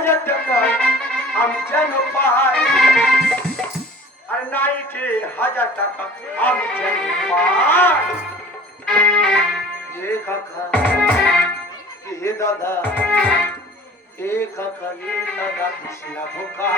1000 টাকা আমি যেন পাই, আর নাইটে 1000 টাকা আমি যেন পাই। এ কাকা এ দাদা, এ কাকা এ দাদা কৃষ্ণা ধোকা,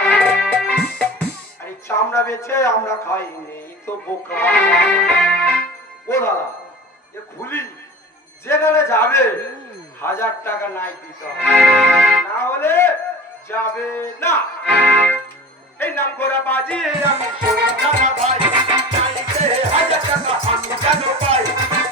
আরে চামড়া বেচে আমরা খাই নেই তো বোকা। ও দাদা এ খুলি যেখানে যাবে 1000 টাকা নাই দিতে হবে, না হলে যাবে না। এই নাম করা বাজিয়ে আমি সোনা ভাই, নাইতে 1000 টাকা আমি যেন পাই,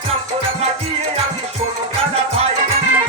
নাম করা বাজিয়ে আমি সোনা ভাই,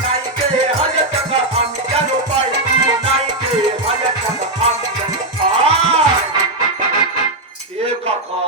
নাইতে 1000 টাকা আমি যেন পাই, নাইতে 1000 টাকা আমি যেন পাই। এ কাকা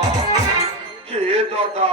হে দাদা,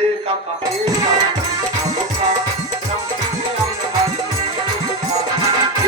এ কাকা হে দাদা, নাম দিয়ে আমরা ভাই,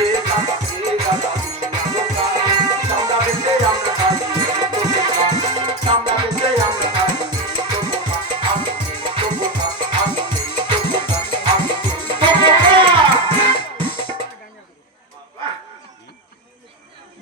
এ কাকা হে দাদা চামড়া বেচে আমরা খাই, চামড়া বেচে আমরা খাই,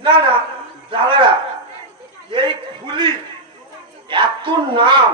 না না দাদারা, এই খুলি এত নাম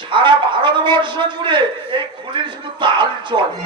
সারা ভারতবর্ষ জুড়ে, এই খুলির শুধু তাল চলে।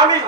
আমি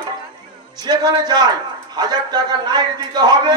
যেখানে যাই 1000 টাকা নাই দিতে হবে,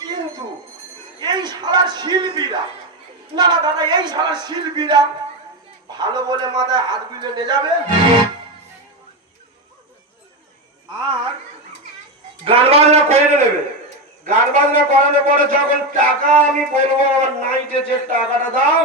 কিন্তু এই শালার শিল্পীরা, না না দাদা এই শালার শিল্পীরা ভালো বলে মাথায় হাত বুলে নিয়ে যাবে, আর গান বাজনা করে নেবে। গান বাজনা করানোর পরে যখন টাকা আমি বলবো নাইটে যে টাকাটা দাও,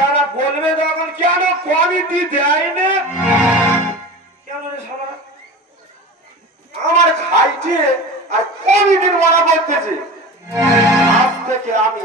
তারা বলবে তখন কেন কমিটি দেয় না, কেন রে শালা আমার খাইতে আর কমিটির মারা করতেছে। আজ থেকে আমি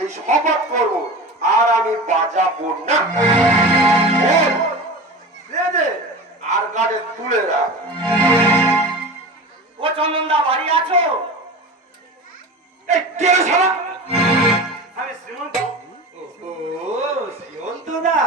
এই শপথ করব, আর আমি বাজাবো না। আর গাড়ি তুলে রাখ। ও চন্দনদা বাড়ি আছো? এই কে শালা? আমি শ্রীমন্ত। ও শ্রীমন্ত দা,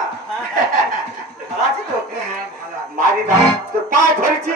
ভালো আছি তো? হ্যাঁ ভালো। মারি দাও তোর পায়ে ধরেছি,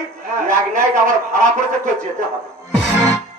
এক নাইট আমার ভাড়া পড়েছে, তো যেতে হবে।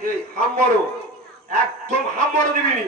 এই হাম্বড়ো একদম হাম্বড়ো দিবিনি,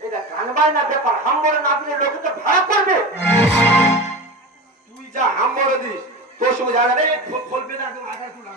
এটা গান বাজনার ব্যাপার, হাম্বড়ো না দিলে লোকে তো ভাড়া করবে। তুই যা হাম্বড়ো দিস তোর সঙ্গে যাবে রে, ফলবে না একদম আধার তুলা।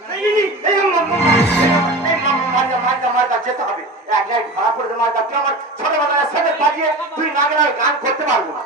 মার্কা যেতে হবে, এক নাইট ভাড়া করে দে মার্কা। তুই আমার ছোটবেলায় সাথে বাজিয়ে তুই না গেলে গান করতে পারবো না।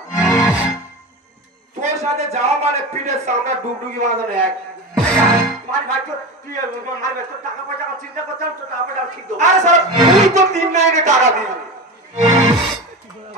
তোর সাথে যাওয়া মানে পিঠের সামনে ডুবডুবি বাঁধানো এক। মার ভাই তোর তুই মারবে, তোর টাকা পয়সা চিন্তা করছিলাম, তোর টাকা পয়সা ঠিক দেবো। আরে স্যার তুই তো 3 নাইটে টাকা দিবি,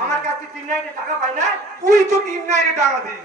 আমার কাছে 3 নাইটে টাকা পাই না, তুই তো 3 নাইটে টাকা দিবি।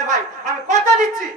এ ভাই আমি কথা দিচ্ছি,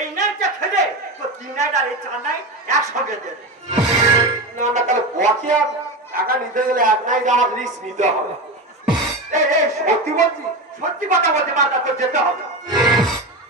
এই নাইটটা খেলে তো 3 নাইট আর এই 4 নাইট একসঙ্গে দে। না না তাহলে বকিয়া টাকা নিতে গেলে এক নাইট আমার রিস্ক নিতে হবে। এই এই সত্যি বলছি, সত্যি কথা বলতে মার্কা তোর যেতে হবে।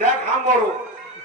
দেখ হাম বড়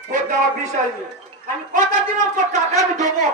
তোর দেওয়ার বিষয় নেই, আমি কথা দিলাম তোর টাকা আমি দেবো।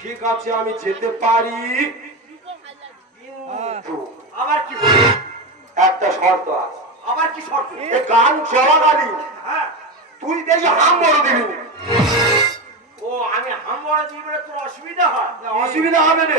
ঠিক আছে আমি যেতে পারি, আবার কি একটা শর্ত আছে। আবার কি শর্ত? এই গান চলাকালীন তুই দেখি হাম বড় দিবি। ও আমি হাম বড় দিবি বলে তোর অসুবিধা হয়? অসুবিধা হবে না,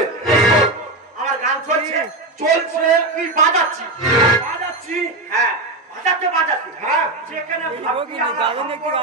আমার গান চলছে চলছে, তুই বাজাচ্ছি বাজাচ্ছি। হ্যাঁ বাজাতে বাজাতে, হ্যাঁ যেখানে ভাবছি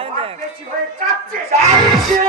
আমার বেশি হয়ে যাচ্ছে যাচ্ছে,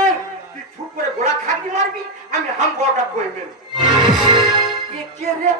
তুই ছুট করে গোড়া খাগি মারবি, আমি হাম বড়টা করে মেরে। কে রে?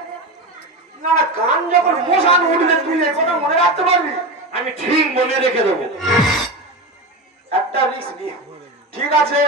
না না গান যখন মশান উঠবে তুই এই কথা মনে রাখতে পারবি? আমি ঠিক মনে রেখে দেবো, একটা রিস্ক নিয়ে। ঠিক আছে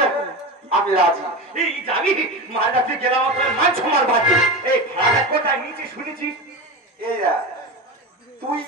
আমি রাজি। এই জানি মালটা তুই গেলাম আপনার মান সমান বাকি, এই ভাড়াটা কোথায় নিয়েছিস শুনেছিস? এই তুই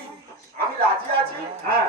আমি রাজি আছি। হ্যাঁ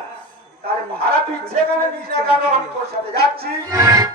তার ভাড়া তুই যেখানে নিস না কেন আমি তোর সাথে যাচ্ছি,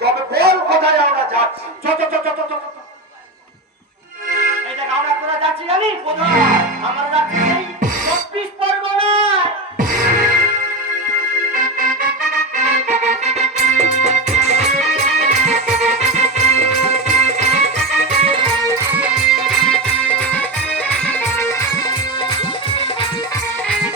তবে বল কোথায় আমরা যাচ্ছি। এই দেখ আমরা কোথায় যাচ্ছি জানিস? কোথায়? আমরা যাচ্ছি এই 24 পরগনায়।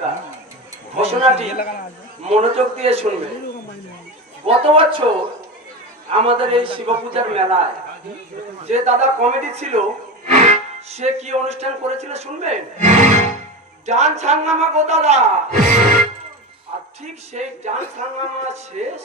নমস্কার। ঘোষণাটি মনোযোগ দিয়ে শুনবে। গত বছর আমাদের এই শিব পূজার মেলায় যে দাদা কমিটি ছিল সে কি অনুষ্ঠান করেছিল শুনবেন? ডান্স হাঙ্গামা গো দাদা। আর ঠিক সেই ডান্স হাঙ্গামা শেষ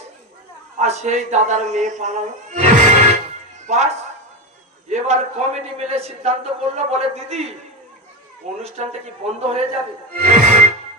আর সেই দাদার মেয়ে পালালো। বাস এবার কমিটি মিলে সিদ্ধান্ত করলো, বলে দিদি অনুষ্ঠানটা কি বন্ধ হয়ে যাবে?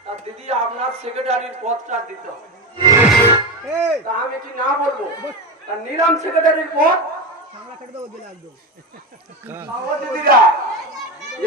আর দিদি আপনার সেক্রেটারির পদটা দিতে হবে। তা আমি কি না বলবো? তার নিলাম সেক্রেটারির পদ। দিদিরা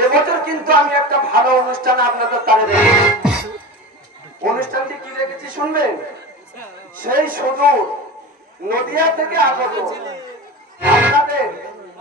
এবছর কিন্তু আমি একটা ভালো অনুষ্ঠান আপনাদের তালে রেখেছি। অনুষ্ঠানটি কি রেখেছি শুনবেন? সেই সুদূর নদিয়া থেকে আগত আপনাদের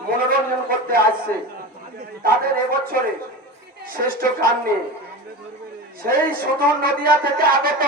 মনোরঞ্জন করতে আসছে তাদের এবছরে শ্রেষ্ঠ গান নিয়ে সেই সুদূর নদিয়া থেকে আগত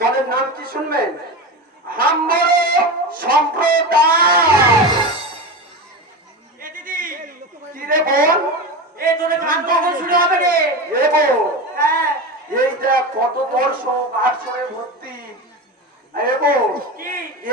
দলের নাম কি শুনবেন? হাম্বর সম্প্রদায়। কি রে বোন? এইটা কত দর্শক আসরে ভর্তি।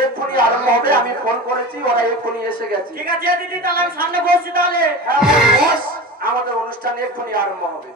এক্ষুনি আরম্ভ হবে। আমি ফোন করেছি, ওরা এক্ষুনি এসে গেছে। ঠিক আছে দিদি, তাহলে আমি সামনে বসছি। তাহলে আমাদের অনুষ্ঠান এক্ষুনি আরম্ভ হবে।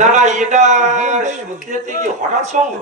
দাদা এটা সত্যি সত্যি কি হঠাৎ সঙ্গ?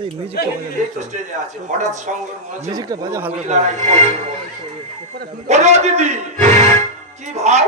এই মিউজিকটা বাজা এই তো স্টেজে আছে হঠাৎ সঙ্গ। মিউজিকটা বাজা হালকা করে। ও দিদি, কি ভাই?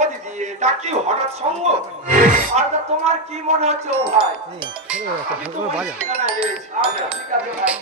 ও দিদি, এটা কি হঠাৎ সঙ্গ? আর তা তোমার কি মনে হচ্ছে ও ভাই? আমি তো বাজা ঠিকানা দিয়েছি। আচ্ছা ঠিক আছে ভাই।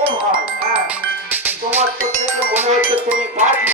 ও ভাই, হ্যাঁ তোমার তো দেখে মনে হচ্ছে তুমি বাজি